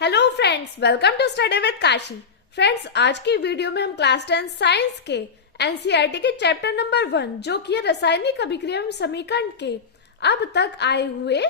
Hello friends, welcome to study with Kashi. Friends, आज की video में हम क्लास 10 साइंस के एनसीईआरटी के चैप्टर नंबर 1 जो कि है रासायनिक अभिक्रिया एवं समीकरण के अब तक आए हुए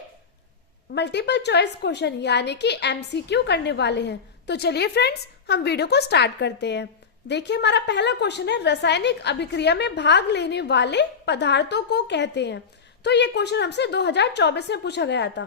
मल्टीपल चॉइस क्वेश्चन यानी कि एमसीक्यू करने वाले हैं। तो चलिए फ्रेंड्स, हम वीडियो को स्टार्ट करते हैं। देखिए, हमारा पहला क्वेश्चन है रासायनिक अभिक्रिया में भाग लेने वाले पदार्थों को कहते हैं। तो ये क्वेश्चन हमसे 2024 में पूछा गया था।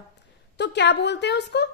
तो क्या बोलते हैं उसको?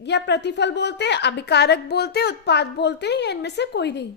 या प्रतिफल बोलते हैं, अभिकारक बोलते हैं, उत्पाद बोलते हैं, या इनमें से कोई नहीं।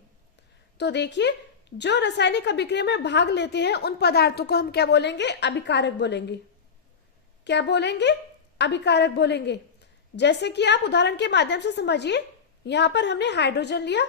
तो देखिए, जो रासायनिक अभिक्रिया में भाग लेते हैं उन पदार्थों को हम क्या बोलेंगे? अभिकारक बोलेंगे। क्या बोलेंगे? अभिकारक बोलेंगे। जैसे कि आप उदाहरण के माध्यम से समझिए, यहां पर हमने हाइड्रोजन लिया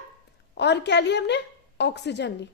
और क्या लिया? हमने ऑक्सीजन ली।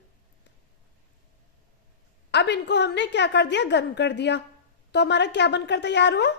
अब इनको हमने क्या कर दिया? गर्म कर दिया। तो हमारा क्या बनकर तैयार हुआ?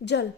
जल।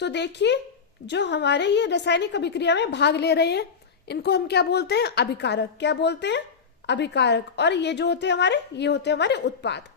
तो देखिए, जो हमारे ये रासायनिक अभिक्रिया में भाग ले रहे हैं इनको हम क्या बोलते हैं? अभिकारक। क्या बोलते हैं? अभिकारक। और ये जो होते हैं हमारे, ये होते हैं हमारे उत्पाद।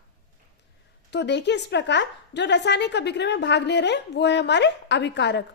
तो देखिए, इस प्रकार जो रासायनिक अभिक्रिया में भाग ले रहे हैं वो है हमारे अभिकारक,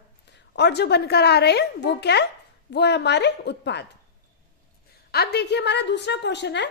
और जो बनकर आ रहे हैं वो क्या है? वो है हमारे उत्पाद। अब देखिए, हमारा दूसरा क्वेश्चन है।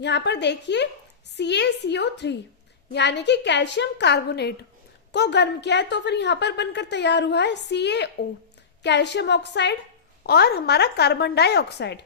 यहां पर देखिए, CaCO3 यानी कि कैल्शियम कार्बोनेट को गर्म किया है, तो फिर यहां पर बनकर तैयार हुआ है CaO, कैल्शियम ऑक्साइड, और हमारा कार्बन डाइऑक्साइड।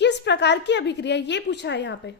किस प्रकार की अभिक्रिया, ये पूछा है यहाँ पे।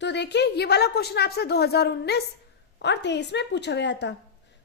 तो देखिए, ये वाला क्वेश्चन आपसे 2019 और 23 में पूछा गया था।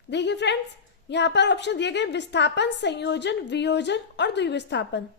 देखिए फ्रेंड्स, यहाँ पर ऑप्शन दिए गए विस्थापन, संयोजन, वियोजन और द्विविस्थापन।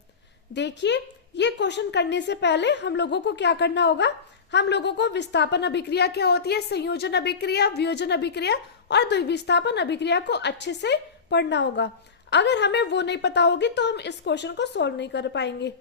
देखिए, ये क्वेश्चन करने से पहले हम लोगों को क्या करना होगा? हम लोगों को विस्थापन अभिक्रिया क्या होती है, संयोजन अभिक्रिया, वियोजन अभिक्रिया और द्विविस्थापन अभिक्रिया को अच्छे से पढ़ना होगा। अगर हमें वो नहीं पता होगी तो हम इस क्वेश्चन को सॉल्व नहीं कर पाएंगे।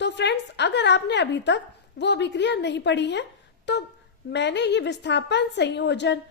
तो फ्रेंड्स, अगर आपने अभी तक वो अभिक्रिया नहीं पढ़ी है तो मैंने ये विस्थापन, संयोजन,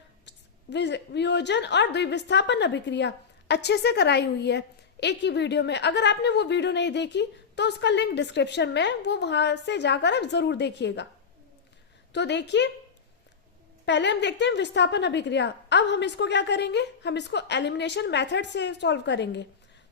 वियोजन और द्विविस्थापन अभिक्रिया अच्छे से कराई हुई है एक ही वीडियो में। अगर आपने वो वीडियो नहीं देखी तो उसका लिंक डिस्क्रिप्शन में, वो वहां से जाकर आप जरूर देखिएगा। तो देखिए, पहले हम देखते हैं विस्थापन अभिक्रिया। अब हम इसको क्या करेंगे? हम इसको एलिमिनेशन मेथड से सॉल्व करेंगे।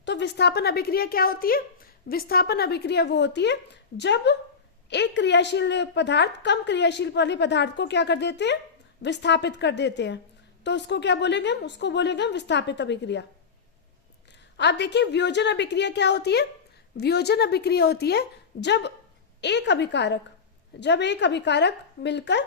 तो विस्थापन अभिक्रिया क्या होती है? विस्थापन अभिक्रिया वो होती है जब एक क्रियाशील पदार्थ कम क्रियाशील वाले पदार्थ को क्या कर देते हैं? विस्थापित कर देते हैं। तो उसको क्या बोलेंगे हम? उसको बोलेंगे हम विस्थापित अभिक्रिया। अब देखिए, वियोजन अभिक्रिया क्या होती है? वियोजन अभिक्रिया होती है जब एक अभिकारक मिलकर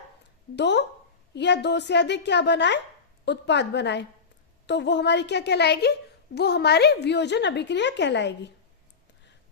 दो या दो से अधिक क्या बनाए? उत्पाद बनाए। तो वो हमारी क्या कहलाएगी? वो हमारी वियोजन अभिक्रिया कहलाएगी।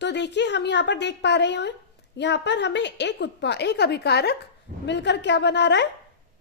तो देखिए, हम यहाँ पर देख पा रहे हैं, यहाँ पर हमें एक अभिकारक मिलकर क्या बना रहा है?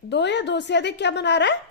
दो या दो से अधिक क्या बना रहा है?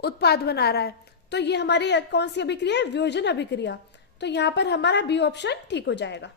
उत्पाद बना रहा है। तो ये हमारी कौन सी अभिक्रिया है? वियोजन अभिक्रिया। तो यहाँ पर हमारा बी ऑप्शन ठीक हो जाएगा।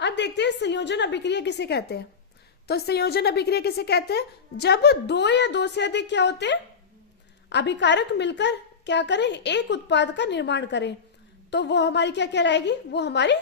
अब देखते हैं संयोजन अभिक्रिया किसे कहते हैं। तो संयोजन अभिक्रिया किसे कहते हैं? जब दो या दो से अधिक क्या होते हैं? अभिकारक मिलकर क्या करें? एक उत्पाद का निर्माण करें। तो वो हमारी क्या कहलाएगी? वो हमारी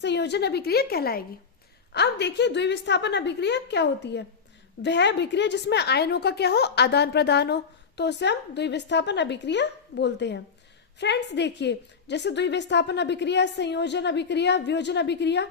संयोजन अभिक्रिया कहलाएगी। अब देखिए, द्विविस्थापन अभिक्रिया क्या होती है? वह अभिक्रिया जिसमें आयनों का क्या हो? आदान प्रदान हो। तो उसे हम द्विविस्थापन अभिक्रिया बोलते हैं। फ्रेंड्स देखिए, जैसे द्विविस्थापन अभिक्रिया, संयोजन अभिक्रिया, वियोजन अभिक्रिया,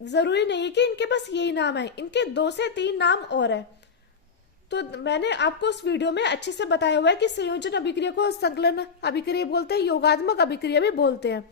जरूरी नहीं है कि इनके बस यही नाम है, इनके 2 से 3 नाम और है। तो मैंने आपको उस वीडियो में अच्छे से बताया हुआ है कि संयोजन अभिक्रिया को संकलन अभिक्रिया बोलते हैं, योगात्मक अभिक्रिया भी बोलते हैं,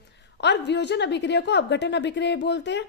और वियोजन अभिक्रिया को अपघटन अभिक्रिया बोलते हैं।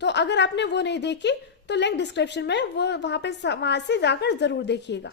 तो अगर आपने वो नहीं देखी तो लिंक डिस्क्रिप्शन में, वो वहां से जाकर जरूर देखिएगा।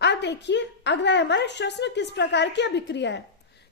अब देखिए, अगला है हमारा श्वसन किस प्रकार की अभिक्रिया है।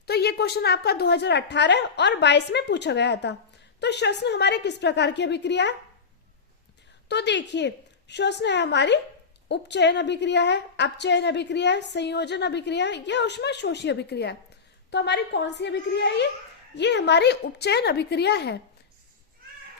तो ये क्वेश्चन आपका 2018 और 22 में पूछा गया था। तो श्वसन हमारे किस प्रकार की अभिक्रिया है? तो देखिए, श्वसन है हमारी उपचयन अभिक्रिया है, अपचयन अभिक्रिया है, संयोजन अभिक्रिया है, या ऊष्माशोषी अभिक्रिया है। तो हमारी कौन सी अभिक्रिया है ये हमारी उपचयन अभिक्रिया है।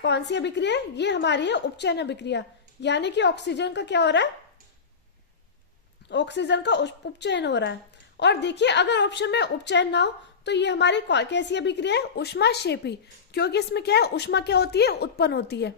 कौन सी अभिक्रिया है? ये हमारी है उपचयन अभिक्रिया, यानी कि ऑक्सीजन का क्या हो रहा है? ऑक्सीजन का उपचयन हो रहा है। और देखिए, अगर ऑप्शन में उपचयन ना हो तो ये हमारी कैसी अभिक्रिया है? ऊष्माक्षेपी, क्योंकि इसमें क्या है? ऊष्मा क्या होती है? उत्पन्न होती है।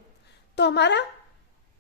तो हमारा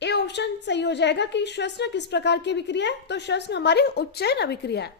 ए ऑप्शन सही हो जाएगा कि श्वसन किस प्रकार की अभिक्रिया है। तो श्वसन हमारी उपचयन अभिक्रिया है।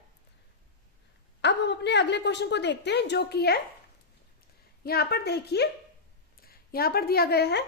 अब हम अपने अगले क्वेश्चन को देखते हैं, जो कि है यहाँ पर देखिए, यहाँ पर दिया गया है,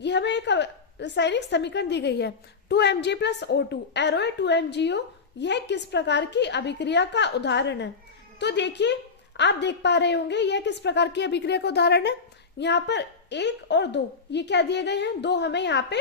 ये हमें एक रासायनिक समीकरण दी गई है 2Mg प्लस O2 एरो है 2MgO। यह किस प्रकार की अभिक्रिया का उदाहरण है? तो देखिए, आप देख पा रहे होंगे यह किस प्रकार की अभिक्रिया का उदाहरण है। यहाँ पर 1 और 2 ये क्या दिए गए हैं, 2 हमें यहाँ पे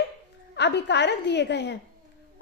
अभिकारक दिए गए हैं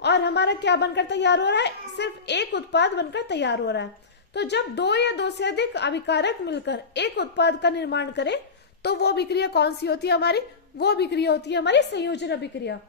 और हमारा क्या बनकर तैयार हो रहा है, सिर्फ एक उत्पाद बनकर तैयार हो रहा है। तो जब 2 या 2 से अधिक अभिकारक मिलकर एक उत्पाद का निर्माण करें तो वो अभिक्रिया कौन सी होती है हमारी, वो अभिक्रिया होती है हमारी संयोजन अभिक्रिया।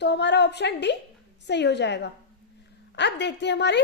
तो हमारा ऑप्शन डी सही हो जाएगा। अब देखते हैं हमारी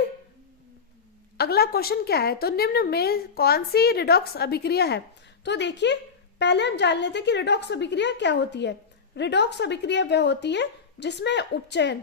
अगला क्वेश्चन क्या है। तो निम्न में कौन सी रिडॉक्स अभिक्रिया है? तो देखिए, पहले हम जान लेते हैं कि रिडॉक्स अभिक्रिया क्या होती है। रिडॉक्स अभिक्रिया वह होती है जिसमें उपचयन,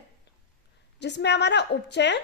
जिसमें हमारा उपचयन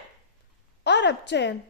और अपचयन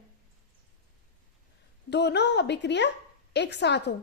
दोनों अभिक्रिया एक साथ हो।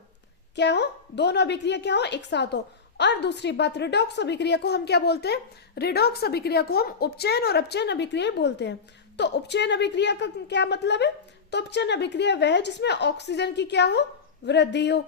क्या हो? दोनों अभिक्रिया क्या हो, एक साथ हो। और दूसरी बात, रिडॉक्स अभिक्रिया को हम क्या बोलते हैं, रिडॉक्स अभिक्रिया को हम उपचयन और अपचयन अभिक्रिया बोलते हैं। तो उपचयन अभिक्रिया का क्या मतलब है? तो उपचयन अभिक्रिया वह है जिसमें ऑक्सीजन की क्या हो, वृद्धि हो,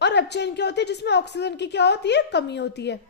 और अपचयन क्या होती है, जिसमें ऑक्सीजन की क्या होती है, कमी होती है।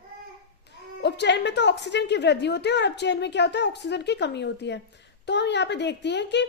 उपचयन में तो ऑक्सीजन की वृद्धि होती है और अपचयन में क्या होता है, ऑक्सीजन की कमी होती है। तो हम यहाँ पे देखते हैं कि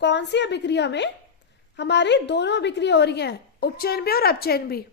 कौन सी अभिक्रिया में हमारी दोनों अभिक्रिया हो रही है, उपचयन भी और अपचयन भी।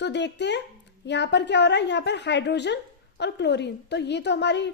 तो देखते हैं यहाँ पर क्या हो रहा है, यहाँ पर हाइड्रोजन और क्लोरीन, तो ये तो हमारी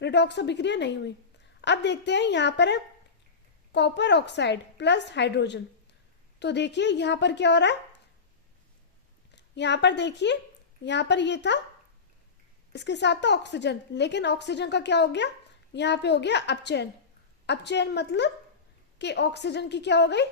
रिडॉक्स अभिक्रिया नहीं हुई। अब देखते हैं यहाँ पर है कॉपर ऑक्साइड प्लस हाइड्रोजन। तो देखिए यहाँ पर क्या हो रहा है, यहाँ पर देखिए, यहाँ पर ये था, इसके साथ था ऑक्सीजन, लेकिन ऑक्सीजन का क्या हो गया, यहाँ पे हो गया अपचयन। अपचयन मतलब कि ऑक्सीजन की क्या हो गई,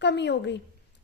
कमी हो गई,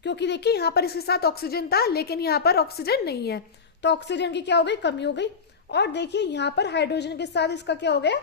क्योंकि देखिए यहाँ पर इसके साथ ऑक्सीजन था लेकिन यहाँ पर ऑक्सीजन नहीं है, तो ऑक्सीजन की क्या हो गई, कमी हो गई। और देखिए यहाँ पर हाइड्रोजन के साथ इसका क्या हो गया,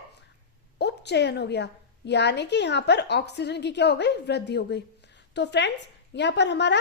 उपचयन हो गया, यानी कि यहाँ पर ऑक्सीजन की क्या हो गई, वृद्धि हो गई। तो फ्रेंड्स, यहाँ पर हमारा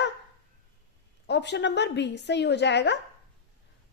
ऑप्शन नंबर बी सही हो जाएगा।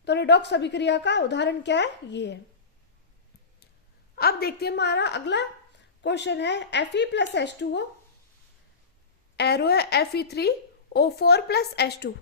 तो रिडॉक्स अभिक्रिया का उदाहरण क्या है, ये है। अब देखते हैं हमारा अगला क्वेश्चन है Fe प्लस H2O, एरो है Fe3O4 प्लस H2।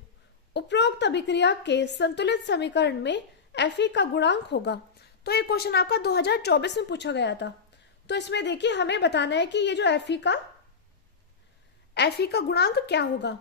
उपरोक्त अभिक्रिया के संतुलित समीकरण में Fe का गुणांक होगा। तो ये क्वेश्चन आपका 2024 में पूछा गया था। तो इसमें देखिए हमें बताना है कि ये जो Fe का गुणांक क्या होगा।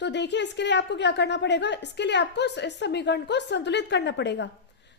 तो देखिए इसके लिए आपको क्या करना पड़ेगा, इसके लिए आपको इस समीकरण को संतुलित करना पड़ेगा।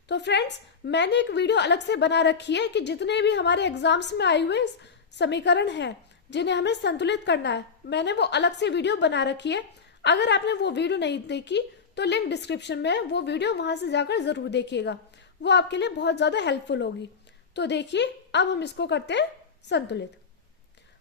तो फ्रेंड्स, मैंने एक वीडियो अलग से बना रखी है कि जितने भी हमारे एग्जाम्स में आए हुए समीकरण हैं जिन्हें हमें संतुलित करना है, मैंने वो अलग से वीडियो बना रखी है। अगर आपने वो वीडियो नहीं देखी तो लिंक डिस्क्रिप्शन में है, वो वीडियो वहां से जाकर जरूर देखिएगा, वो आपके लिए बहुत ज्यादा हेल्पफुल होगी। तो देखिए अब हम इसको करते हैं संतुलित।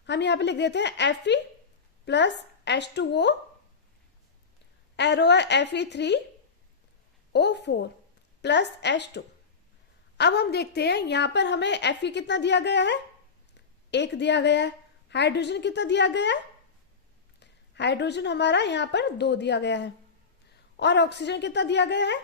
हम यहाँ पे लिख देते हैं Fe प्लस H2O, एरो है Fe3O4 प्लस H2। अब हम देखते हैं यहाँ पर हमें Fe कितना दिया गया है, 1 दिया गया है। हाइड्रोजन कितना दिया गया है, हाइड्रोजन हमारा यहाँ पर 2 दिया गया है। और ऑक्सीजन कितना दिया गया है,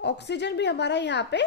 ऑक्सीजन भी हमारा यहाँ पे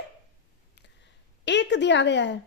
1 दिया गया है।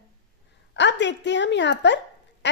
अब देखते हैं हम यहाँ पर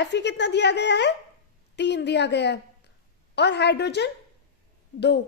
Fe कितना दिया गया है, 3 दिया गया है। और हाइड्रोजन 2,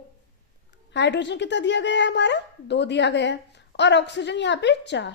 हाइड्रोजन कितना दिया गया है हमारा, 2 दिया गया है। और ऑक्सीजन यहाँ पे 4।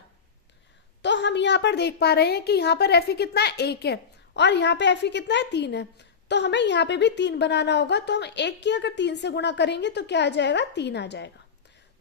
तो हम यहाँ पर देख पा रहे हैं कि यहाँ पर Fe कितना है, 1 है, और यहाँ पे Fe कितना है, 3 है। तो हमें यहाँ पे भी 3 बनाना होगा। तो हम 1 की अगर 3 से गुणा करेंगे तो क्या आ जाएगा, 3 आ जाएगा।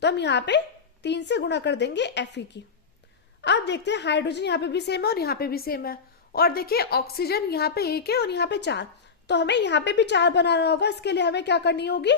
तो हम यहाँ पे 3 से गुणा कर देंगे Fe की। अब देखते हैं हाइड्रोजन यहाँ पे भी सेम है और यहाँ पे भी सेम है। और देखिए ऑक्सीजन यहाँ पे 1 है और यहाँ पे 4, तो हमें यहाँ पे भी 4 बनाना होगा। इसके लिए हमें क्या करनी होगी,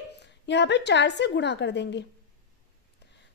यहाँ पे 4 से गुणा कर देंगे।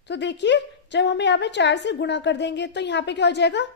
तो देखिए जब हम यहाँ पे 4 से गुणा कर देंगे तो यहाँ पे क्या हो जाएगा,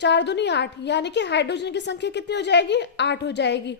4 दूनी 8, यानी कि हाइड्रोजन की संख्या कितनी हो जाएगी, 8 हो जाएगी।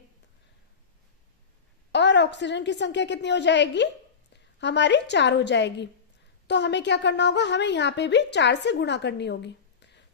और ऑक्सीजन की संख्या कितनी हो जाएगी, हमारी 4 हो जाएगी। तो हमें क्या करना होगा, हमें यहाँ पे भी 4 से गुणा करनी होगी।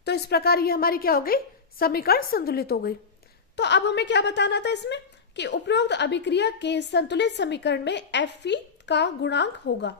तो इस प्रकार ये हमारी क्या हो गई, समीकरण संतुलित हो गई। तो अब हमें क्या बताना था इसमें कि उपरोक्त अभिक्रिया के संतुलित समीकरण में Fe का गुणांक होगा।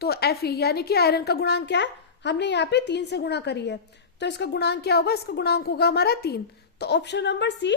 तो Fe यानी कि आयरन का गुणांक क्या है, हमने यहाँ पे 3 से गुणा करी है, तो इसका गुणांक क्या होगा, इसका गुणांक होगा हमारा 3। तो ऑप्शन नंबर सी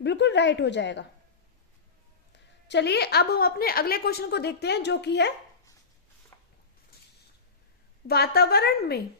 बिल्कुल राइट हो जाएगा। चलिए अब हम अपने अगले क्वेश्चन को देखते हैं, जो कि है वातावरण में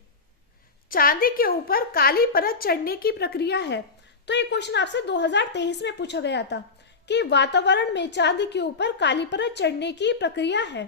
चांदी के ऊपर काली परत चढ़ने की प्रक्रिया है। तो ये क्वेश्चन आपसे 2023 में पूछा गया था कि वातावरण में चांदी के ऊपर काली परत चढ़ने की प्रक्रिया है।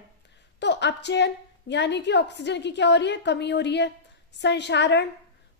तो अपचयन यानी कि ऑक्सीजन की क्या हो रही है, कमी हो रही है, संक्षारण,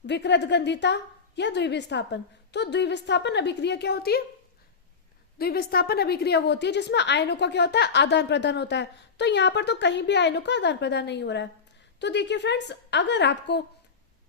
विकृत गंधिता या द्विविस्थापन। तो द्विविस्थापन अभिक्रिया क्या होती है? द्विविस्थापन अभिक्रिया वो होती है जिसमें आयनों का क्या होता है, आदान प्रदान होता है। तो यहाँ पर तो कहीं भी आयनों का आदान प्रदान नहीं हो रहा है। तो देखिए फ्रेंड्स, अगर आपको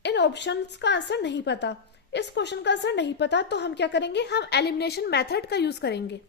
इन ऑप्शंस का आंसर नहीं पता, इस क्वेश्चन का आंसर नहीं पता, तो हम क्या करेंगे, हम एलिमिनेशन मेथड का यूज करेंगे।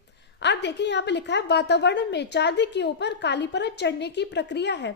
आप देखिए यहाँ पे लिखा है वातावरण में चांदी के ऊपर काली परत चढ़ने की प्रक्रिया है।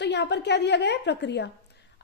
तो यहाँ पर क्या दिया गया है, प्रक्रिया।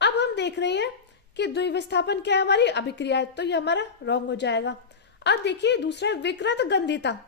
अब हम देख रहे हैं कि द्विविस्थापन क्या है, हमारी अभिक्रिया है, तो ये हमारा रॉन्ग हो जाएगा। अब देखिए दूसरा विकृत गंधिता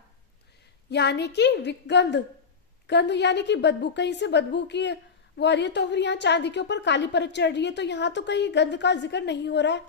यानी कि गंध, गंध यानी कि बदबू, कहीं से बदबू की वो आ रही है, तो फिर यहाँ चांदी के ऊपर काली परत चढ़ रही है, तो यहाँ तो कहीं गंध का जिक्र नहीं हो रहा है,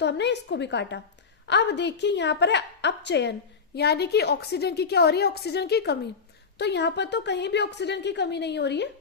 तो हमने इसको भी काटा। अब देखिए यहाँ पर है अपचयन यानी कि ऑक्सीजन की क्या हो रही है, ऑक्सीजन की कमी। तो यहाँ पर तो कहीं भी ऑक्सीजन की कमी नहीं हो रही है।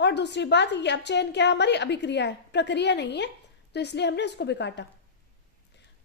और दूसरी बात, ये अपचयन क्या हमारी अभिक्रिया है, प्रक्रिया नहीं है, तो इसलिए हमने इसको भी काटा।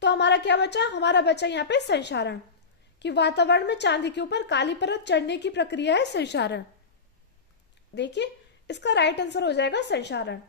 तो हमारा क्या बचा, हमारा बचा यहाँ पे संक्षारण, कि वातावरण में चांदी के ऊपर काली परत चढ़ने की प्रक्रिया है संक्षारण। देखिए इसका राइट आंसर हो जाएगा संक्षारण।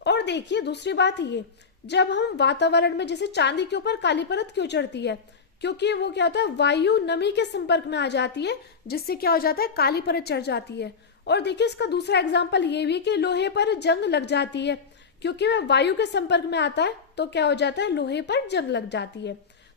और देखिए दूसरी बात ये, जब हम वातावरण में जैसे चांदी के ऊपर काली परत क्यों चढ़ती है, क्योंकि वो क्या होता है, वायु नमी के संपर्क में आ जाती है, जिससे क्या हो जाता है, काली परत चढ़ जाती है। और देखिए इसका दूसरा एग्जाम्पल ये भी कि लोहे पर जंग लग जाती है, क्योंकि वह वायु के संपर्क में आता है, तो क्या हो जाता है, लोहे पर जंग लग जाती है।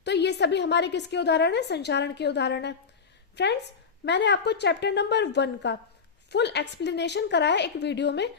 तो ये सभी हमारे किसके उदाहरण है, संक्षारण के उदाहरण है। फ्रेंड्स, मैंने आपको चैप्टर नंबर 1 का फुल एक्सप्लेनेशन कराया एक वीडियो में।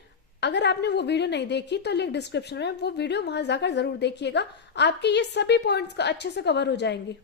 अगर आपने वो वीडियो नहीं देखी तो लिंक डिस्क्रिप्शन में, वो वीडियो वहां जाकर जरूर देखिएगा, आपके ये सभी पॉइंट्स का अच्छे से कवर हो जाएंगे।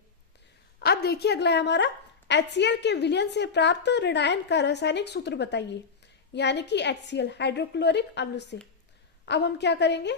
अब देखिए अगला है हमारा HCl के विलयन से प्राप्त ऋणायन का रासायनिक सूत्र बताइए, यानी कि HCl हाइड्रोक्लोरिक अम्ल से। अब हम क्या करेंगे,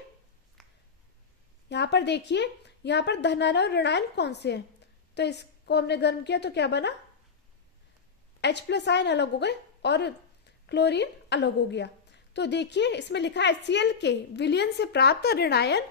यहाँ पर देखिए, यहाँ पर धनायन और ऋणायन कौन से हैं, तो इसको हमने गर्म किया तो क्या बना, H+ आयन अलग हो गए और क्लोरीन अलग हो गया। तो देखिए इसमें लिखा है HCl के विलयन से प्राप्त ऋणायन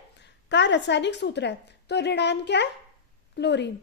का रासायनिक सूत्र है, तो ऋणायन क्या है, क्लोरीन,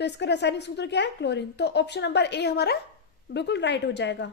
तो इसका रासायनिक सूत्र क्या है, क्लोरीन। तो ऑप्शन नंबर ए हमारा बिल्कुल राइट हो जाएगा।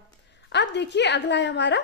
अब देखिए अगला है हमारा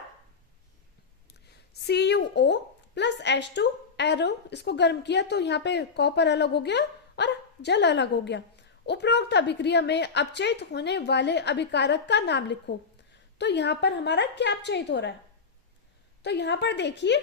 CuO+H2 एरो, इसको गर्म किया तो यहाँ पे कॉपर अलग हो गया और जल अलग हो गया। उपरोक्त अभिक्रिया में अपचयित होने वाले अभिकारक का नाम लिखो। तो यहाँ पर हमारा क्या अपचयित हो रहा है, तो यहाँ पर देखिए,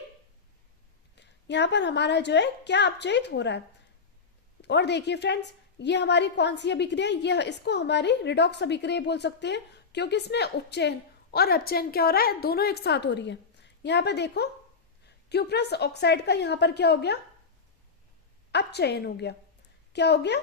यहाँ पर हमारा जो है क्या अपचयित हो रहा है। और देखिए फ्रेंड्स, ये हमारी कौन सी अभिक्रिया, ये इसको हमारी रिडॉक्स अभिक्रिया बोल सकते हैं, क्योंकि इसमें उपचयन और अपचयन क्या हो रहा है, दोनों एक साथ हो रही है। यहाँ पे देखो क्यूप्रस ऑक्साइड का यहाँ पर क्या हो गया, अपचयन हो गया, क्या हो गया,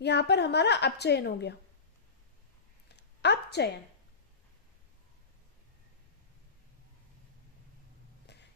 यहाँ पर हमारा अपचयन हो गया, अपचयन।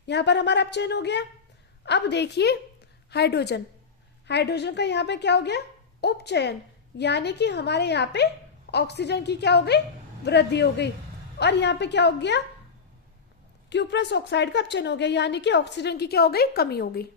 यहाँ पर हमारा अपचयन हो गया। अब देखिए हाइड्रोजन, हाइड्रोजन का यहाँ पे क्या हो गया, उपचयन, यानी कि हमारे यहाँ पे ऑक्सीजन की क्या हो गई, वृद्धि हो गई, और यहाँ पे क्या हो गया, क्यूप्रस ऑक्साइड का अपचयन हो गया, यानी कि ऑक्सीजन की क्या हो गई, कमी हो गई।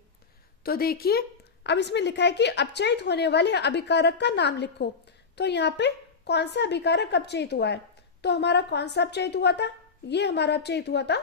तो देखिए अब इसमें लिखा है कि अपचयित होने वाले अभिकारक का नाम लिखो। तो यहाँ पे कौन सा अभिकारक अपचयित हुआ है, तो हमारा कौन सा अपचयित हुआ था, ये हमारा अपचयित हुआ था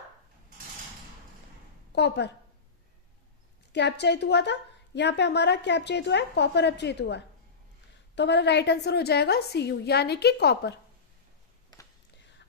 कॉपर। क्या अपचयित हुआ था, यहाँ पे हमारा क्या अपचयित हुआ है, कॉपर अपचयित हुआ है। तो हमारा राइट आंसर हो जाएगा Cu यानी कि कॉपर।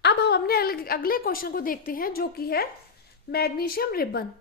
अब हम अपने अगले क्वेश्चन को देखते हैं, जो कि है मैग्नीशियम रिबन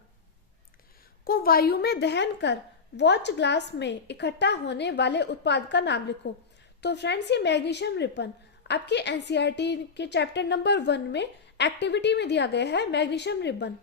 को वायु में दहन कर वॉच ग्लास में इकट्ठा होने वाले उत्पाद का नाम लिखो। तो फ्रेंड्स, ये मैग्नीशियम रिबन आपके एनसीईआरटी के चैप्टर नंबर 1 में एक्टिविटी में दिया गया है, मैग्नीशियम रिबन।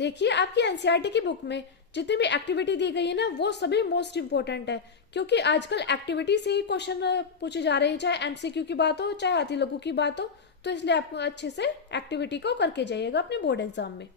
देखिए आपकी एनसीईआरटी की बुक में जितनी भी एक्टिविटी दी गई है ना, वो सभी मोस्ट इंपोर्टेंट है, क्योंकि आजकल एक्टिविटी से ही क्वेश्चन पूछे जा रहे हैं, चाहे एमसीक्यू की बात हो चाहे अति लघु की बात हो। तो इसलिए आप अच्छे से एक्टिविटी को करके जाइएगा अपने बोर्ड एग्जाम में।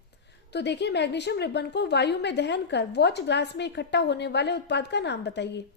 तो देखिए मैग्नीशियम रिबन को वायु में दहन कर वॉच ग्लास में इकट्ठा होने वाले उत्पाद का नाम बताइए।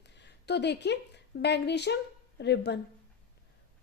तो देखिए मैग्नीशियम रिबन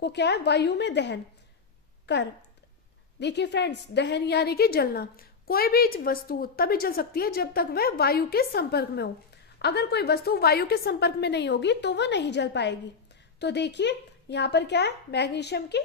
को क्या है, वायु में दहन कर। देखिए फ्रेंड्स, दहन यानी कि जलना। कोई भी वस्तु तभी जल सकती है जब तक वह वायु के संपर्क में हो। अगर कोई वस्तु वायु के संपर्क में नहीं होगी तो वह नहीं जल पाएगी। तो देखिए यहाँ पर क्या है, मैग्नीशियम की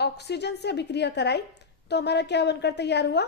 ऑक्सीजन से अभिक्रिया कराई तो हमारा क्या बनकर तैयार हुआ,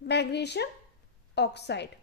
मैग्नीशियम ऑक्साइड।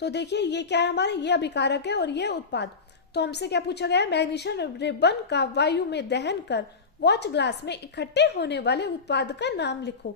तो देखिए ये क्या है हमारा, ये अभिकारक है और ये उत्पाद। तो हमसे क्या पूछा गया है, मैग्नीशियम रिबन का वायु में दहन कर वॉच ग्लास में इकट्ठे होने वाले उत्पाद का नाम लिखो।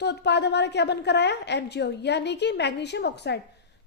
तो उत्पाद हमारा क्या बनकर आया, MgO यानी कि मैग्नीशियम ऑक्साइड।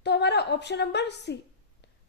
तो हमारा ऑप्शन नंबर सी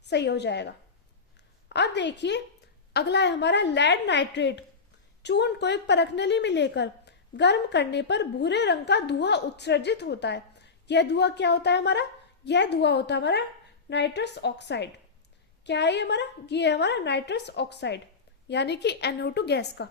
सही हो जाएगा। अब देखिए अगला है हमारा लेड नाइट्रेट। चूर्ण को एक परखनली में लेकर गर्म करने पर भूरे रंग का धुआं उत्सर्जित होता है। यह धुआं क्या होता है हमारा, यह धुआं होता है हमारा नाइट्रस ऑक्साइड। क्या है ये हमारा, ये है हमारा नाइट्रस ऑक्साइड यानी कि NO2 गैस का।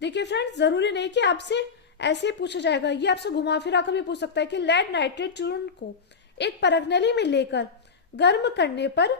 देखिए फ्रेंड्स, जरूरी नहीं कि आपसे ऐसे पूछा जाएगा, ये आपसे घुमा फिरा कर भी पूछ सकता है कि लेड नाइट्रेट चूर्ण को एक परखनली में लेकर गर्म करने पर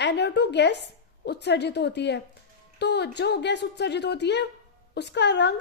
NO2 गैस उत्सर्जित होती है। तो जो गैस उत्सर्जित होती है उसका रंग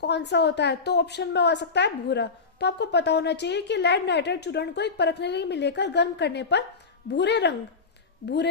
कौन सा होता है, तो ऑप्शन में आ सकता है भूरा। तो आपको पता होना चाहिए कि लेड नाइट्रेट चूर्ण को एक परखनली में लेकर गर्म करने पर भूरे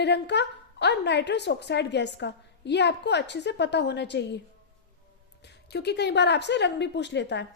रंग का और नाइट्रस ऑक्साइड गैस का, ये आपको अच्छे से पता होना चाहिए क्योंकि कई बार आपसे रंग भी पूछ लेता है।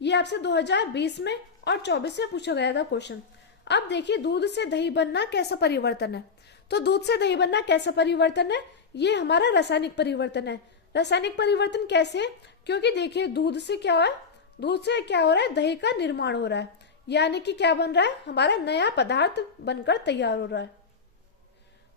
ये आपसे 2020 में और 24 में पूछा गया था क्वेश्चन। अब देखिए दूध से दही बनना कैसा परिवर्तन है। तो दूध से दही बनना कैसा परिवर्तन है, ये हमारा रासायनिक परिवर्तन है। रासायनिक परिवर्तन कैसे है, क्योंकि देखिए दूध से क्या हो रहा है, दही का निर्माण हो रहा है, यानी कि क्या बन रहा है, हमारा नया पदार्थ बनकर तैयार हो रहा है।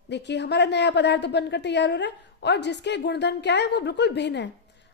देखिए हमारा नया पदार्थ बनकर तैयार हो रहा है और जिसके गुणधर्म क्या है, वो बिल्कुल भिन्न है।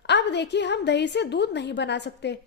अब देखिए हम दही से दूध नहीं बना सकते,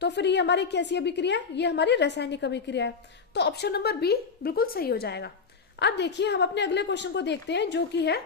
तो फिर ये हमारी कैसी अभिक्रिया है, ये हमारी रासायनिक अभिक्रिया है। तो ऑप्शन नंबर बी बिल्कुल सही हो जाएगा। अब देखिए हम अपने अगले क्वेश्चन को देखते हैं जो कि है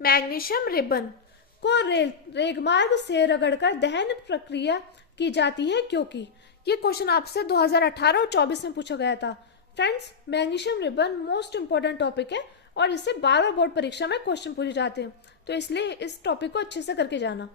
मैग्नीशियम रिबन को रेगमार्ग से रगड़कर दहन प्रक्रिया की जाती है क्योंकि, ये क्वेश्चन आपसे 2018 और 24 में पूछा गया था। Friends, magnesium ribbon most important topic है और इससे बार बार बोर्ड परीक्षा में क्वेश्चन पूछे जाते हैं, तो इसलिए इस टॉपिक को अच्छे से करके जाना।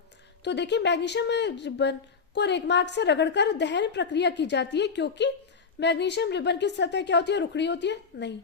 तो देखिए मैग्नीशियम रिबन को रेगमार्ग से रगड़कर दहन प्रक्रिया की जाती है क्योंकि मैग्नीशियम रिबन की सतह क्या होती है, रुखड़ी होती है, नहीं।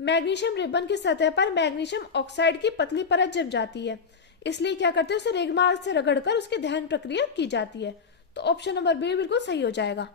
मैग्नीशियम रिबन की सतह पर मैग्नीशियम ऑक्साइड की पतली परत जम जाती है, इसलिए क्या करते हैं, उसे रेगमार्ग से रगड़कर उसकी दहन प्रक्रिया की जाती है। तो ऑप्शन नंबर बी बिल्कुल सही हो जाएगा।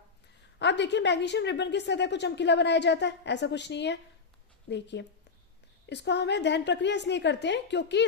अब देखिए मैग्नीशियम रिबन की सतह को चमकीला बनाया जाता है, ऐसा कुछ नहीं है। देखिए इसको हमें दहन प्रक्रिया इसलिए करते हैं क्योंकि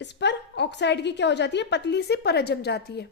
इस पर ऑक्साइड की क्या हो जाती है, पतली सी परत जम जाती है।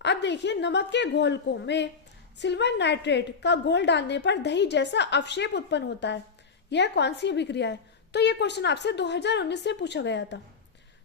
अब देखिए नमक के घोल को में सिल्वर नाइट्रेट का घोल डालने पर दही जैसा अवक्षेप उत्पन्न होता है, यह कौन सी अभिक्रिया है। तो ये क्वेश्चन आपसे 2019 से पूछा गया था।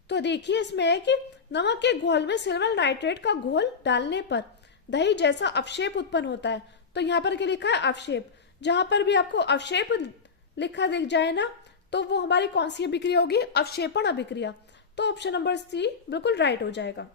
तो देखिए इसमें है कि नमक के घोल में सिल्वर नाइट्रेट का घोल डालने पर दही जैसा अवक्षेप उत्पन्न होता है। तो यहाँ पर क्या लिखा है, अवक्षेप। जहां पर भी आपको अवक्षेप लिखा दिख जाए ना, तो वो हमारी कौन सी अभिक्रिया होगी, अवक्षेपण अभिक्रिया। तो ऑप्शन नंबर सी बिल्कुल राइट हो जाएगा।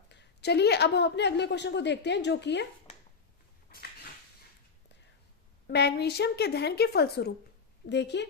चलिए अब हम अपने अगले क्वेश्चन को देखते हैं जो कि है मैग्नीशियम के दहन के फलस्वरूप। देखिए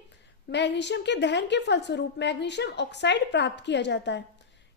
मैग्नीशियम के दहन के फलस्वरूप मैग्नीशियम ऑक्साइड प्राप्त किया जाता है।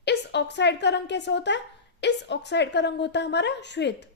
इस ऑक्साइड का रंग कैसा होता है, इस ऑक्साइड का रंग होता है हमारा श्वेत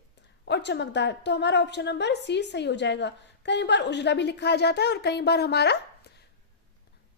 और चमकदार। तो हमारा ऑप्शन नंबर सी सही हो जाएगा। कई बार उजला भी लिखा जाता है और कई बार हमारा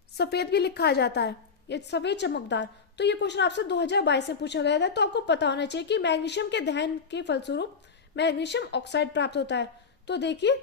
सफेद भी लिखा जाता है, ये सफेद चमकदार। तो ये क्वेश्चन आपसे 2022 में पूछा गया था, तो आपको पता होना चाहिए कि मैग्नीशियम के दहन के फलस्वरूप मैग्नीशियम ऑक्साइड प्राप्त होता है। तो देखिए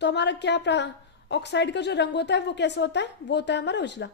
तो हमारा क्या ऑक्साइड का जो रंग होता है वो कैसा होता है, वो होता है हमारा उजला।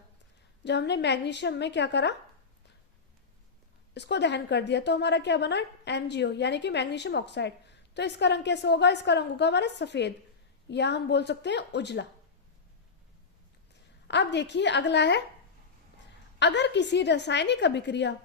जब हमने मैग्नीशियम में क्या करा, इसको दहन कर दिया, तो हमारा क्या बना, MgO यानी कि मैग्नीशियम ऑक्साइड। तो इसका रंग कैसा होगा, इसका रंग होगा हमारा सफेद, या हम बोल सकते हैं उजला। अब देखिए अगला है, अगर किसी रासायनिक अभिक्रिया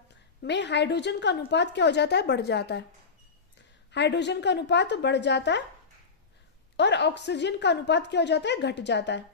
में हाइड्रोजन का अनुपात क्या हो जाता है, बढ़ जाता है। हाइड्रोजन का अनुपात बढ़ जाता है और ऑक्सीजन का अनुपात क्या हो जाता है, घट जाता है।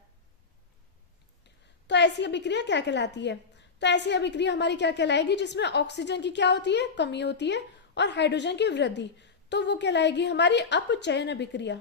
तो ऐसी अभिक्रिया क्या कहलाती है, तो ऐसी अभिक्रिया हमारी क्या कहलाएगी, जिसमें ऑक्सीजन की क्या होती है, कमी होती है और हाइड्रोजन की वृद्धि। तो वो कहलाएगी हमारी अपचयन अभिक्रिया।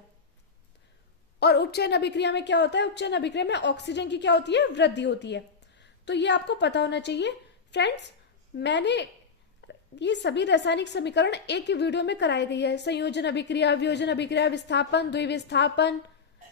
और उपचयन अभिक्रिया में क्या होता है, उपचयन अभिक्रिया में ऑक्सीजन की क्या होती है, वृद्धि होती है। तो ये आपको पता होना चाहिए फ्रेंड्स। मैंने ये सभी रासायनिक समीकरण एक ही वीडियो में कराई गई है, संयोजन अभिक्रिया, वियोजन अभिक्रिया, विस्थापन, द्विविस्थापन,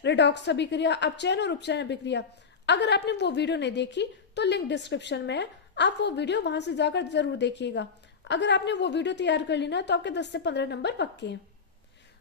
रिडॉक्स अभिक्रिया, अपचयन और उपचयन अभिक्रिया। अगर आपने वो वीडियो नहीं देखी तो लिंक डिस्क्रिप्शन में है, आप वो वीडियो वहां से जाकर जरूर देखिएगा। अगर आपने वो वीडियो तैयार कर ली ना तो आपके 10 से 15 नंबर पक्के हैं।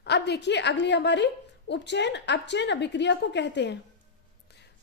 अब देखिए अगली हमारी उपचयन अपचयन अभिक्रिया को कहते हैं,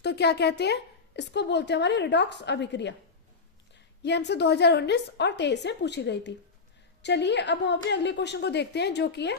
तो क्या कहते हैं, इसको बोलते हैं हमारी रिडॉक्स अभिक्रिया। ये हमसे 2019 और 23 में पूछी गई थी। चलिए अब हम अपने अगले क्वेश्चन को देखते हैं, जो कि है,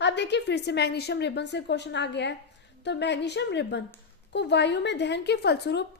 अब देखिए फिर से मैग्नीशियम रिबन से क्वेश्चन आ गया है। तो मैग्नीशियम रिबन को वायु में दहन के फलस्वरूप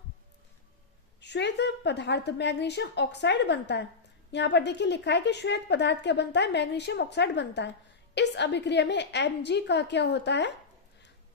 श्वेत पदार्थ मैग्नीशियम ऑक्साइड बनता है। यहाँ पर देखिए लिखा है कि श्वेत पदार्थ क्या बनता है, मैग्नीशियम ऑक्साइड बनता है। इस अभिक्रिया में Mg का क्या होता है,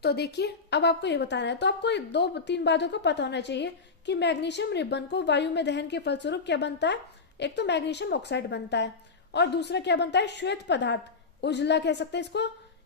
तो देखिए अब आपको ये बताना है। तो आपको 2-3 बातों का पता होना चाहिए कि मैग्नीशियम रिबन को वायु में दहन के फलस्वरूप क्या बनता है, एक तो मैग्नीशियम ऑक्साइड बनता है और दूसरा क्या बनता है, श्वेत पदार्थ, उजला कह सकते हैं इसको,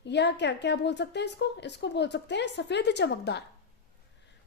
या क्या क्या बोल सकते हैं इसको बोल सकते हैं सफेद चमकदार।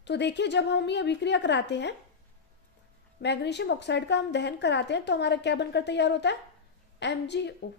तो देखिए जब हम ये अभिक्रिया कराते हैं, मैग्नीशियम ऑक्साइड का हम दहन कराते हैं, तो हमारा क्या बनकर तैयार होता है, MgO।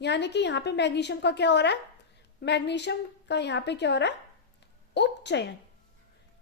यानी कि यहाँ पे मैग्नीशियम का क्या हो रहा है, मैग्नीशियम का यहाँ पे क्या हो रहा है, उपचयन।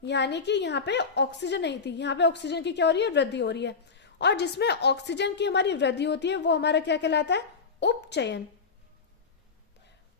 यानी कि यहाँ पे ऑक्सीजन नहीं थी, यहाँ पे ऑक्सीजन की क्या हो रही है, वृद्धि हो रही है। और जिसमें ऑक्सीजन की हमारी वृद्धि होती है वो हमारा क्या कहलाता है, उपचयन।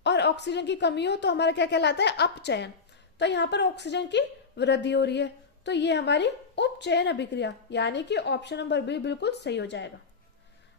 और ऑक्सीजन की कमी हो तो हमारा क्या कहलाता है, अपचयन। तो यहाँ पर ऑक्सीजन की वृद्धि हो रही है, तो ये हमारी उपचयन अभिक्रिया, यानी कि ऑप्शन नंबर बी बिल्कुल सही हो जाएगा।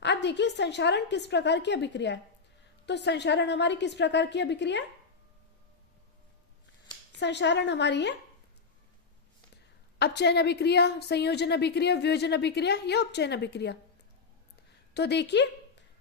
अब देखिए संक्षारण किस प्रकार की अभिक्रिया है। तो संक्षारण हमारी किस प्रकार की अभिक्रिया है, संक्षारण हमारी है अपचयन अभिक्रिया, संयोजन अभिक्रिया, वियोजन अभिक्रिया या उपचयन अभिक्रिया। तो देखिए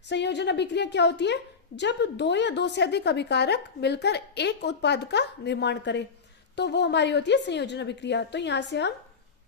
संयोजन अभिक्रिया क्या होती है, जब 2 या 2 से अधिक अभिकारक मिलकर एक उत्पाद का निर्माण करें, तो वो हमारी होती है संयोजन अभिक्रिया। तो यहां से हम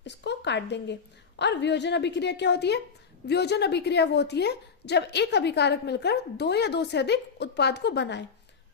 इसको काट देंगे। और वियोजन अभिक्रिया क्या होती है, वियोजन अभिक्रिया वो होती है जब एक अभिकारक मिलकर 2 या 2 से अधिक उत्पाद को बनाए,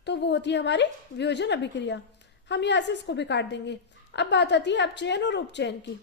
तो वो होती है हमारी वियोजन अभिक्रिया। हम यहाँ से इसको भी काट देंगे। अब बात आती है अपचयन और उपचयन की।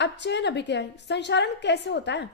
अपचयन अभिक्रिया, संक्षारण कैसे होता है,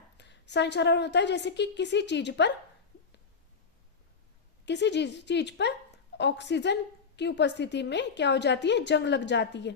संक्षारण होता है जैसे कि किसी चीज पर ऑक्सीजन की उपस्थिति में क्या हो जाती है, जंग लग जाती है।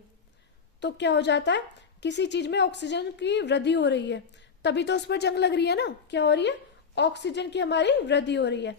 तो क्या हो जाता है, किसी चीज में ऑक्सीजन की वृद्धि हो रही है, तभी तो उस पर जंग लग रही है ना, क्या हो रही है, ऑक्सीजन की हमारी वृद्धि हो रही है।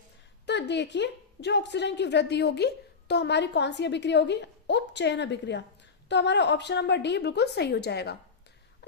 तो देखिए जो ऑक्सीजन की वृद्धि होगी तो हमारी कौन सी अभिक्रिया होगी, उपचयन अभिक्रिया। तो हमारा ऑप्शन नंबर डी बिल्कुल सही हो जाएगा।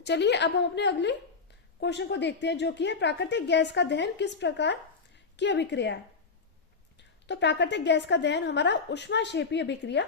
चलिए अब हम अपने अगले क्वेश्चन को देखते हैं, जो कि है प्राकृतिक गैस का दहन किस प्रकार की अभिक्रिया है। तो प्राकृतिक गैस का दहन हमारा ऊष्माक्षेपी अभिक्रिया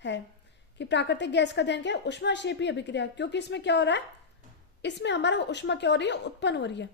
है। कि प्राकृतिक गैस का दहन क्या है, ऊष्माक्षेपी अभिक्रिया, क्योंकि इसमें क्या हो रहा है, इसमें हमारा ऊष्मा क्या हो रही है, उत्पन्न हो रही है।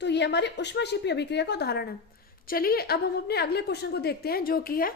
तो ये हमारी ऊष्माक्षेपी अभिक्रिया का उदाहरण है। चलिए अब हम अपने अगले क्वेश्चन को देखते हैं, जो कि है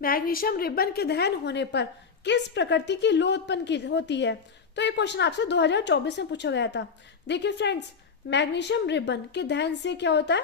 मैग्नीशियम रिबन के दहन होने पर किस प्रकृति की लौह उत्पन्न होती है। तो ये क्वेश्चन आपसे 2024 में पूछा गया था। देखिए फ्रेंड्स, मैग्नीशियम रिबन के दहन से क्या होता है,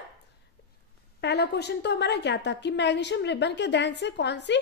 पहला क्वेश्चन तो हमारा क्या था कि मैग्नीशियम रिबन के दहन से कौन सी,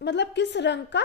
मतलब किस रंग का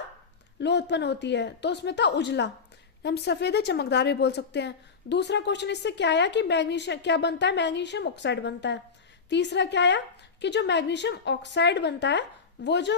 लौह उत्पन्न होती है, तो उसमें था उजला, हम सफेद चमकदार भी बोल सकते हैं। दूसरा क्वेश्चन इससे क्या आया कि मैग्नीशियम क्या बनता है, मैग्नीशियम ऑक्साइड बनता है। तीसरा क्या आया कि जो मैग्नीशियम ऑक्साइड बनता है वो जो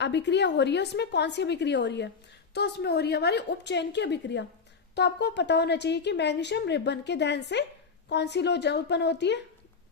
अभिक्रिया हो रही है उसमें कौन सी अभिक्रिया हो रही है, तो उसमें हो रही है हमारी उपचयन की अभिक्रिया। तो आपको पता होना चाहिए कि मैग्नीशियम रिबन के दहन से कौन सी लौह उत्पन्न होती है,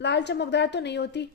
लाल चमकदार तो नहीं होती,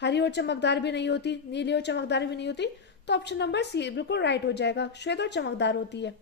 हरी और चमकदार भी नहीं होती, नीली और चमकदार भी नहीं होती। तो ऑप्शन नंबर सी बिल्कुल राइट हो जाएगा, श्वेत और चमकदार होती है।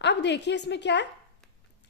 अब देखिए इसमें क्या है,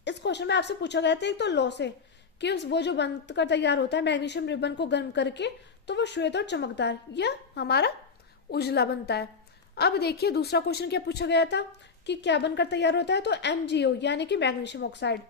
इस क्वेश्चन में आपसे पूछा गया था एक तो लौ से कि वो जो बनकर तैयार होता है मैग्नीशियम रिबन को गर्म करके, तो वो श्वेत और चमकदार या हमारा उजला बनता है। अब देखिए दूसरा क्वेश्चन क्या पूछा गया था कि क्या बनकर तैयार होता है, तो MgO यानी कि मैग्नीशियम ऑक्साइड।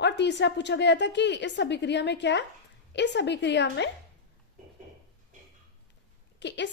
और तीसरा पूछा गया था कि इस अभिक्रिया में क्या है, इस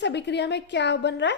अभिक्रिया में क्या बन रहा है,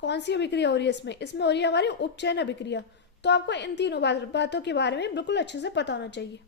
कौन सी अभिक्रिया हो रही है, इसमें हो रही है हमारी उपचयन अभिक्रिया। तो आपको इन तीनों बातों के बारे में बिल्कुल अच्छे से पता होना चाहिए।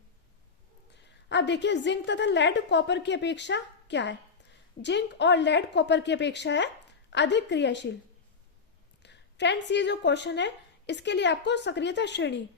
अब देखिए जिंक तथा लेड कॉपर की अपेक्षा क्या है? जिंक और लेड कॉपर की अपेक्षा है अधिक क्रियाशील। फ्रेंड्स ये जो क्वेश्चन है इसके लिए आपको सक्रियता श्रेणी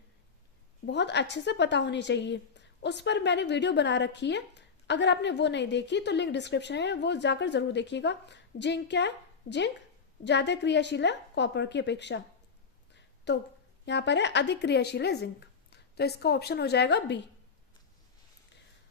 बहुत अच्छे से पता होनी चाहिए। उस पर मैंने वीडियो बना रखी है, अगर आपने वो नहीं देखी तो लिंक डिस्क्रिप्शन है, वो जाकर जरूर देखिएगा। जिंक क्या है? जिंक ज्यादा क्रियाशील है कॉपर की अपेक्षा, तो यहाँ पर है अधिक क्रियाशील है जिंक, तो इसका ऑप्शन हो जाएगा बी।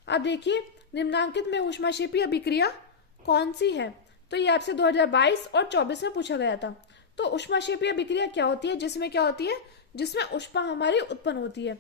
अब देखिए निम्नांकित में ऊष्माक्षेपीय अभिक्रिया कौन सी है? तो ये आपसे 2022 और 24 में पूछा गया था। तो ऊष्माक्षेपीय अभिक्रिया क्या होती है? जिसमें क्या होती है? जिसमें ऊष्मा हमारी उत्पन्न होती है।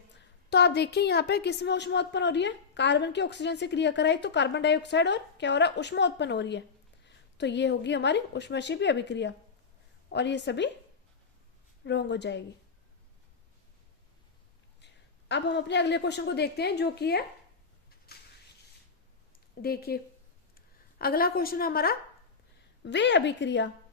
तो आप देखिए यहाँ पे किसमें ऊष्मा उत्पन्न हो रही है? कार्बन की ऑक्सीजन से क्रिया कराई तो कार्बन डाइऑक्साइड और क्या हो रहा है? ऊष्मा उत्पन्न हो रही है। तो ये होगी हमारी ऊष्माक्षेपीय अभिक्रिया, और ये सभी रॉन्ग हो जाएगी। अब हम अपने अगले क्वेश्चन को देखते हैं, जो कि है, देखिए अगला क्वेश्चन हमारा, वे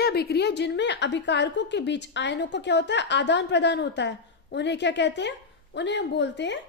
अभिक्रिया जिनमें अभिकारकों के बीच आयनों का क्या होता है? आदान प्रदान होता है, उन्हें क्या कहते हैं? उन्हें हम बोलते हैं,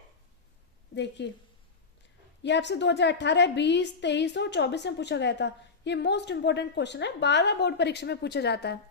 देखिए ये आपसे 2018, 20, 23 और 24 में पूछा गया था। ये मोस्ट इंपोर्टेंट क्वेश्चन है, 12 बोर्ड परीक्षा में पूछा जाता है।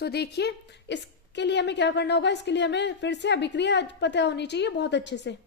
तो देखिए इसके लिए हमें क्या करना होगा? इसके लिए हमें फिर से अभिक्रिया पता होनी चाहिए बहुत अच्छे से,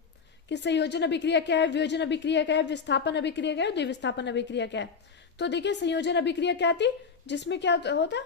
कि संयोजन अभिक्रिया क्या है, वियोजन अभिक्रिया क्या है, विस्थापन अभिक्रिया क्या है, द्विविस्थापन अभिक्रिया क्या है। तो देखिए संयोजन अभिक्रिया क्या थी? जिसमें क्या होता?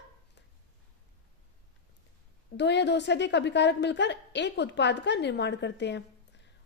दो या दो से अधिक अभिकारक मिलकर एक उत्पाद का निर्माण करते हैं।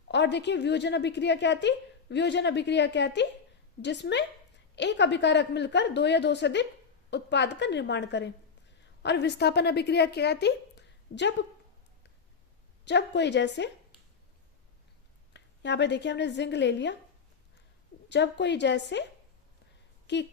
और देखिए वियोजन अभिक्रिया क्या थी? वियोजन अभिक्रिया क्या थी? जिसमें एक अभिकारक मिलकर दो या दो से अधिक उत्पाद का निर्माण करें। और विस्थापन अभिक्रिया क्या थी? जब कोई, जैसे यहाँ पे देखिए हमने जिंक ले लिया, जब कोई जैसे कि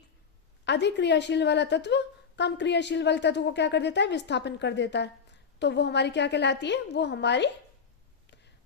अधिक क्रियाशील वाला तत्व कम क्रियाशील वाले तत्व को क्या कर देता है? विस्थापन कर देता है, तो वो हमारी क्या कहलाती है? वो हमारी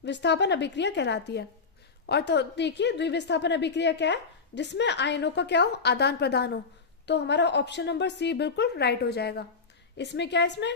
विस्थापन अभिक्रिया कहलाती है। और तो देखिए द्विविस्थापन अभिक्रिया क्या है? जिसमें आयनों का क्या हो? आदान प्रदान हो। तो हमारा ऑप्शन नंबर सी बिल्कुल राइट हो जाएगा। इसमें क्या है? इसमें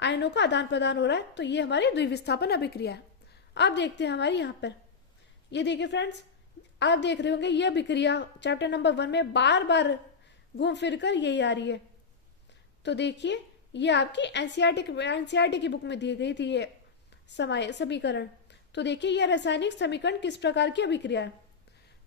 आयनों का आदान प्रदान हो रहा है, तो ये हमारी द्विविस्थापन अभिक्रिया है। अब देखते हैं हमारी यहाँ पर, ये देखिए फ्रेंड्स, आप देख रहे होंगे ये अभिक्रिया चैप्टर नंबर 1 में बार बार घूम फिर कर यही आ रही है। तो देखिए ये आपकी एनसीईआरटी की बुक में दी गई थी ये समीकरण। तो देखिए यह रासायनिक समीकरण किस प्रकार की अभिक्रिया है?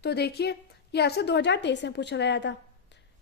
तो देखिए ये आपसे 2023 में पूछा गया था।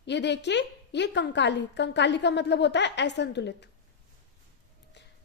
ये देखिए ये कंकाली का मतलब होता है असंतुलित।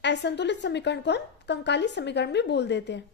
असंतुलित समीकरण को हम कंकाली समीकरण भी बोल देते हैं।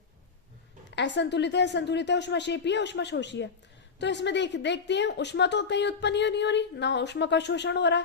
असंतुलित है ऊष्माक्षेपीय है, ऊष्माशोषी है। तो इसमें देखते हैं ऊष्मा तो कहीं उत्पन्न ही नहीं हो रही, ना ऊष्मा का शोषण हो रहा,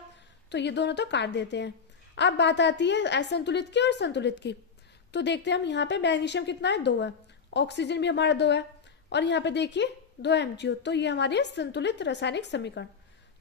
तो ये दोनों तो काट देते हैं। अब बात आती है असंतुलित की और संतुलित की। तो देखते हैं हम यहाँ पे मैग्नीशियम कितना है? 2 है, ऑक्सीजन भी हमारा 2 है, और यहाँ पे देखिए 2 MgO। तो ये हमारी संतुलित रासायनिक समीकरण,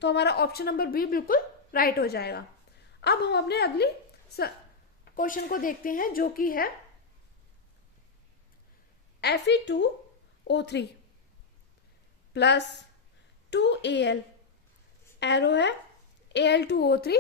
तो हमारा ऑप्शन नंबर बी बिल्कुल राइट हो जाएगा। अब हम अपने अगली क्वेश्चन को देखते हैं, जो कि है Fe2O3 प्लस 2Al, एरो है Al2O3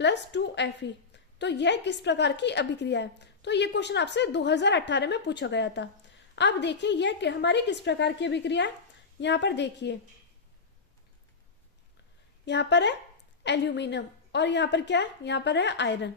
प्लस 2Fe। तो यह किस प्रकार की अभिक्रिया है? तो ये क्वेश्चन आपसे 2018 में पूछा गया था। अब देखिए यह हमारी किस प्रकार की अभिक्रिया है? यहाँ पर देखिए, यहाँ पर है एल्यूमिनियम, और यहाँ पर क्या है? यहाँ पर है आयरन।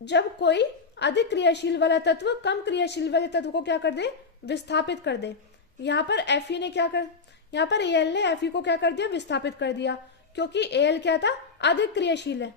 जब कोई अधिक क्रियाशील वाला तत्व कम क्रियाशील वाले तत्व को क्या कर दे? विस्थापित कर दे। यहाँ पर Fe ने क्या कर, यहाँ पर Al ने Fe को क्या कर दिया? विस्थापित कर दिया, क्योंकि Al क्या था? अधिक क्रियाशील है,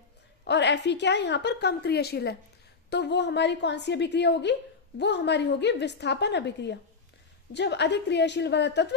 और Fe क्या है? यहाँ पर कम क्रियाशील है। तो वो हमारी कौन सी अभिक्रिया होगी? वो हमारी होगी विस्थापन अभिक्रिया। जब अधिक क्रियाशील वाला तत्व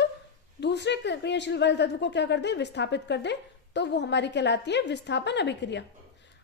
दूसरे क्रियाशील वाले तत्व को क्या कर दे? विस्थापित कर दे, तो वो हमारी कहलाती है विस्थापन अभिक्रिया।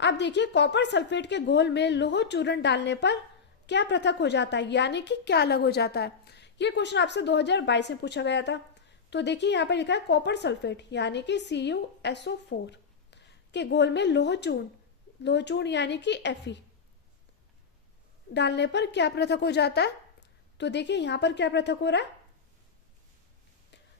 अब देखिए कॉपर सल्फेट के घोल में लोह चूर्ण डालने पर क्या पृथक हो जाता है, यानी कि क्या अलग हो जाता है? ये क्वेश्चन आपसे 2022 में पूछा गया था। तो देखिए यहाँ पर लिखा है कॉपर सल्फेट यानी कि CuSO4 के घोल में लोह चूर्ण यानी कि Fe डालने पर क्या पृथक हो जाता है? तो देखिए यहाँ पर क्या पृथक हो रहा है?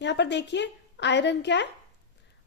यहाँ पर देखिए आयरन क्या है?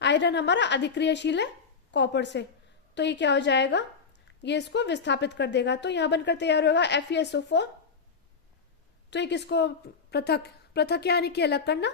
आयरन हमारा अधिक क्रियाशील है कॉपर से, तो ये क्या हो जाएगा? ये इसको विस्थापित कर देगा, तो यहाँ बनकर तैयार होगा FeSO4। तो एक इसको पृथक पृथक यानी कि अलग करना,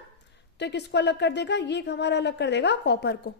तो एक इसको अलग कर देगा, ये एक हमारा अलग कर देगा कॉपर को।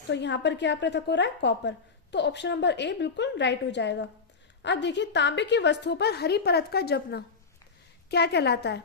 तो यहाँ पर क्या पृथक हो रहा है, कॉपर। तो ऑप्शन नंबर ए बिल्कुल राइट हो जाएगा। अब देखिए तांबे की वस्तुओं पर हरी परत का जमना क्या कहलाता है।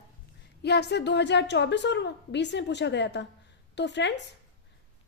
ये आपसे 2024 और 20 में पूछा गया था। तो फ्रेंड्स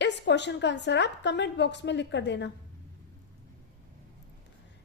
इस क्वेश्चन का आंसर आप कमेंट बॉक्स में लिख कर देना।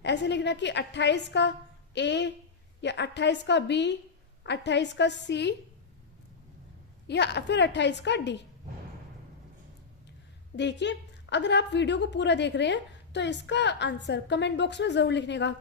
ऐसे लिखना कि 28 का ए या 28 का बी, 28 का सी या फिर 28 का डी। देखिए अगर आप वीडियो को पूरा देख रहे हैं तो इसका आंसर कमेंट बॉक्स में जरूर लिखने का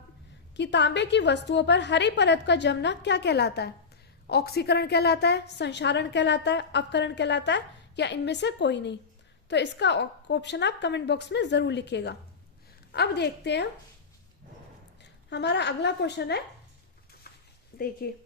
कि तांबे की वस्तुओं पर हरी परत का जमना क्या कहलाता है। ऑक्सीकरण कहलाता है, संक्षारण कहलाता है, अपकरण कहलाता है, या इनमें से कोई नहीं। तो इसका ऑप्शन आप कमेंट बॉक्स में जरूर लिखिएगा। अब देखते हैं हमारा अगला क्वेश्चन है। देखिए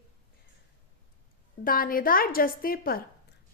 दानेदार जस्ते पर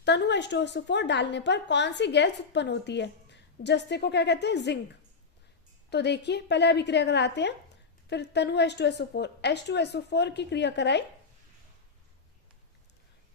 तनु H2SO4 डालने पर कौन सी गैस उत्पन्न होती है। जस्ते को क्या कहते हैं, जिंक। तो देखिए पहले अभिक्रिया कराते हैं, फिर तनु H2SO4 की क्रिया कराई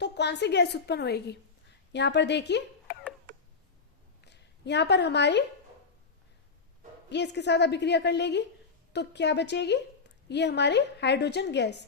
तो कौन सी गैस उत्पन्न होएगी। यहां पर देखिए, यहां पर हमारी ये इसके साथ अभिक्रिया कर लेगी तो क्या बचेगी, ये हमारी हाइड्रोजन गैस।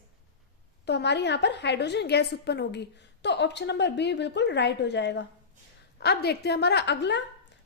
तो हमारी यहां पर हाइड्रोजन गैस उत्पन्न होगी। तो ऑप्शन नंबर बी बिल्कुल राइट हो जाएगा। अब देखते हैं हमारा अगला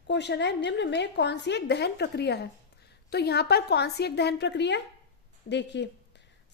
क्वेश्चन है, निम्न में कौन सी एक दहन प्रक्रिया है। तो यहां पर कौन सी एक दहन प्रक्रिया है, देखिए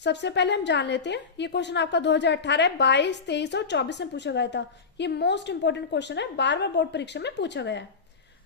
सबसे पहले हम जान लेते हैं। ये क्वेश्चन आपका 2018, 22, 23 और 24 में पूछा गया था। ये मोस्ट इंपोर्टेंट क्वेश्चन है, बार बार बोर्ड परीक्षा में पूछा गया है।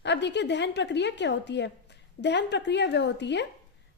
अब देखिए दहन प्रक्रिया क्या होती है। दहन प्रक्रिया वह होती है,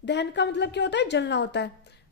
दहन का मतलब क्या होता है, जलना होता है।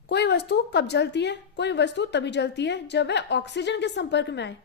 कोई वस्तु कब जलती है, कोई वस्तु तभी जलती है जब वह ऑक्सीजन के संपर्क में आए।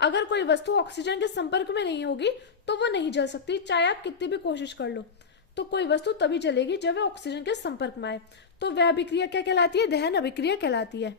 अगर कोई वस्तु ऑक्सीजन के संपर्क में नहीं होगी तो वो नहीं जल सकती, चाहे आप कितनी भी कोशिश कर लो। तो कोई वस्तु तभी जलेगी जब वह ऑक्सीजन के संपर्क में आए। तो वह अभिक्रिया क्या कहलाती है, दहन अभिक्रिया कहलाती है।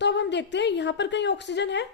तो अब हम देखते हैं यहाँ पर कहीं ऑक्सीजन है,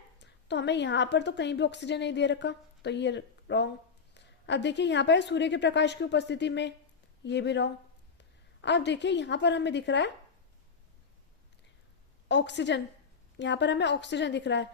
तो हमें यहाँ पर तो कहीं भी ऑक्सीजन नहीं दे रखा, तो ये रॉन्ग। अब देखिए यहाँ पर सूर्य के प्रकाश की उपस्थिति में, ये भी रॉन्ग। अब देखिए यहाँ पर हमें दिख रहा है ऑक्सीजन, यहाँ पर हमें ऑक्सीजन दिख रहा है,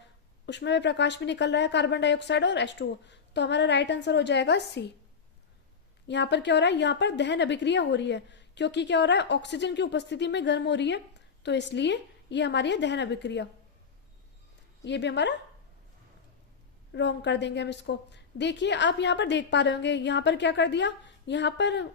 उसमें भी प्रकाश भी निकल रहा है, कार्बन डाइऑक्साइड और H2O। तो हमारा राइट आंसर हो जाएगा सी। यहाँ पर क्या हो रहा है, यहाँ पर दहन अभिक्रिया हो रही है, क्योंकि क्या हो रहा है, ऑक्सीजन की उपस्थिति में गर्म हो रही है, तो इसलिए ये हमारी है दहन अभिक्रिया। ये भी हमारा रॉन्ग कर देंगे हम इसको। देखिए आप यहाँ पर देख पा रहे होंगे, यहाँ पर क्या कर दिया, यहाँ पर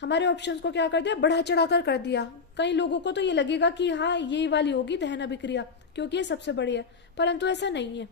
हमारे ऑप्शंस को क्या कर दिया, बढ़ा चढ़ाकर कर दिया। कई लोगों को तो ये लगेगा कि हाँ ये वाली होगी दहन अभिक्रिया, क्योंकि ये सबसे बड़ी है, परंतु ऐसा नहीं है।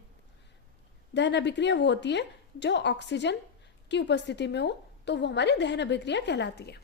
दहन अभिक्रिया वो होती है जो ऑक्सीजन की उपस्थिति में हो, तो वो हमारी दहन अभिक्रिया कहलाती है।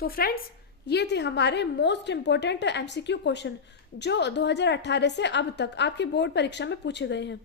तो फ्रेंड्स ये थे हमारे मोस्ट इंपोर्टेंट MCQ क्वेश्चन जो 2018 से अब तक आपकी बोर्ड परीक्षा में पूछे गए हैं।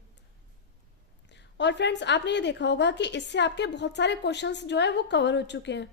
और फ्रेंड्स आपने ये देखा होगा कि इससे आपके बहुत सारे क्वेश्चंस जो है वो कवर हो चुके हैं।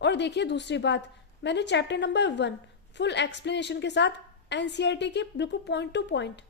और देखिए दूसरी बात, मैंने चैप्टर नंबर 1 फुल एक्सप्लेनेशन के साथ NCERT के बिल्कुल पॉइंट टू पॉइंट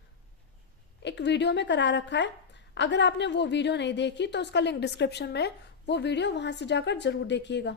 एक वीडियो में करा रखा है। अगर आपने वो वीडियो नहीं देखी तो उसका लिंक डिस्क्रिप्शन में है, वो वीडियो वहां से जाकर जरूर देखिएगा।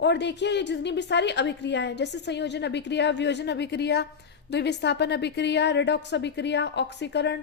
और देखिए ये जितनी भी सारी अभिक्रियाएं हैं, जैसे संयोजन अभिक्रिया, वियोजन अभिक्रिया, द्विविस्थापन अभिक्रिया, रेडॉक्स अभिक्रिया, ऑक्सीकरण,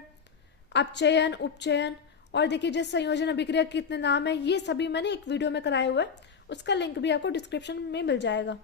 अपचयन, उपचयन, और देखिए जैसे संयोजन अभिक्रिया के कितने नाम है, ये सभी मैंने एक वीडियो में कराए हुए हैं, उसका लिंक भी आपको डिस्क्रिप्शन में मिल जाएगा।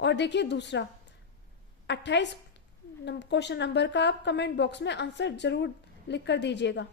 और देखिए दूसरा 28 क्वेश्चन नंबर का आप कमेंट बॉक्स में आंसर जरूर लिख कर दीजिएगा।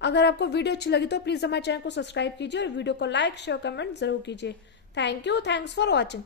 अगर आपको वीडियो अच्छी लगी तो प्लीज हमारे चैनल को सब्सक्राइब कीजिए और वीडियो को लाइक, शेयर, कमेंट जरूर कीजिए। Thank you, thanks for watching.